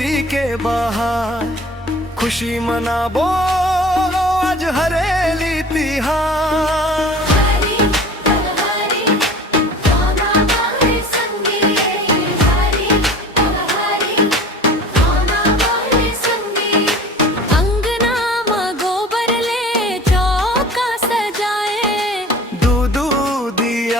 धरती के बाहर खुशी मनाबो आज हरेली तिहार।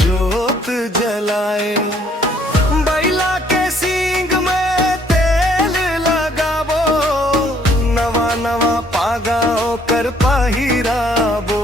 जोत जलाए बैला के सींग में तेल लगाबो, नवा नवा पागाओ कर पहिराबो।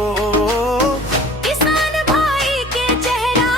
किसान भाई के चेहरा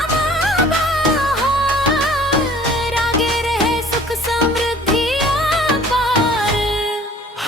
आगे रहे सुख समृद्धि अपार।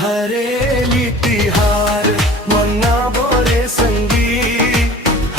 हरेली तिहार मनाबो रे संगी,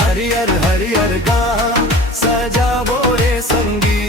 हरियर हरियर गाम सजाबो रे संगी।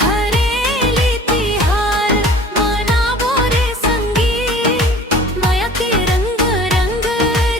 हरेली तिहार मनाबो रे संगी, माया के रंग रंग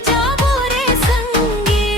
जाबो रे संगी।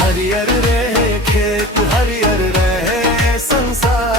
हरियर रहे खेत हरियर रहे संसार।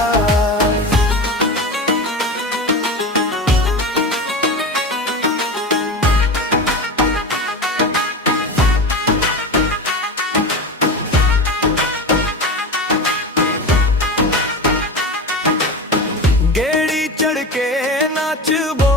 के नाचबो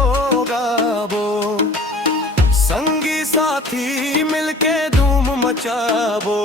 गाबो, संगी साथी मिलके धूम मचाबो।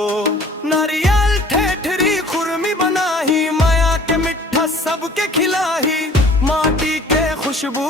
नारियल ठेठरी खुरमी बनाही, माया के मिठा सबके खिलाही। माटी के खुशबू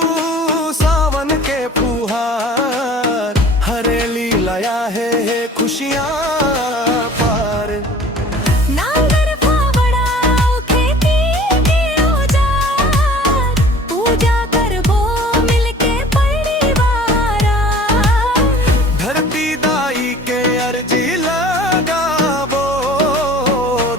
सावन के फुहार, हरेली लाया है खुशियाँ पार।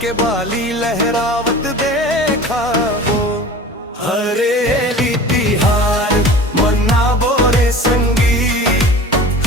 के बाली लहरावत देखा वो, हरेली तिहार मनाबो रे संगी,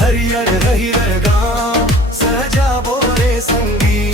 हरियर हरियर गाँव सजाबो रे संगी।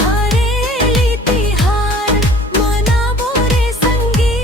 हरेली तिहार मनाबो रे संगी,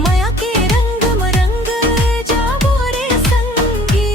माया के रंग मरंग जाबो रे संगी।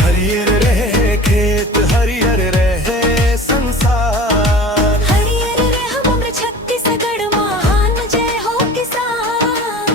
हरियर रहे खेत हरियर रहे संसार। हरियर रे हमर छत्तीसगढ़ महान जय हो किसान।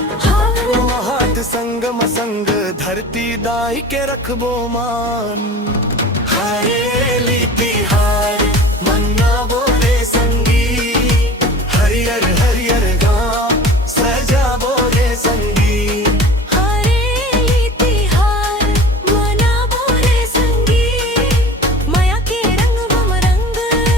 हाथ संग मसंग धरती दाई के रखबो मान।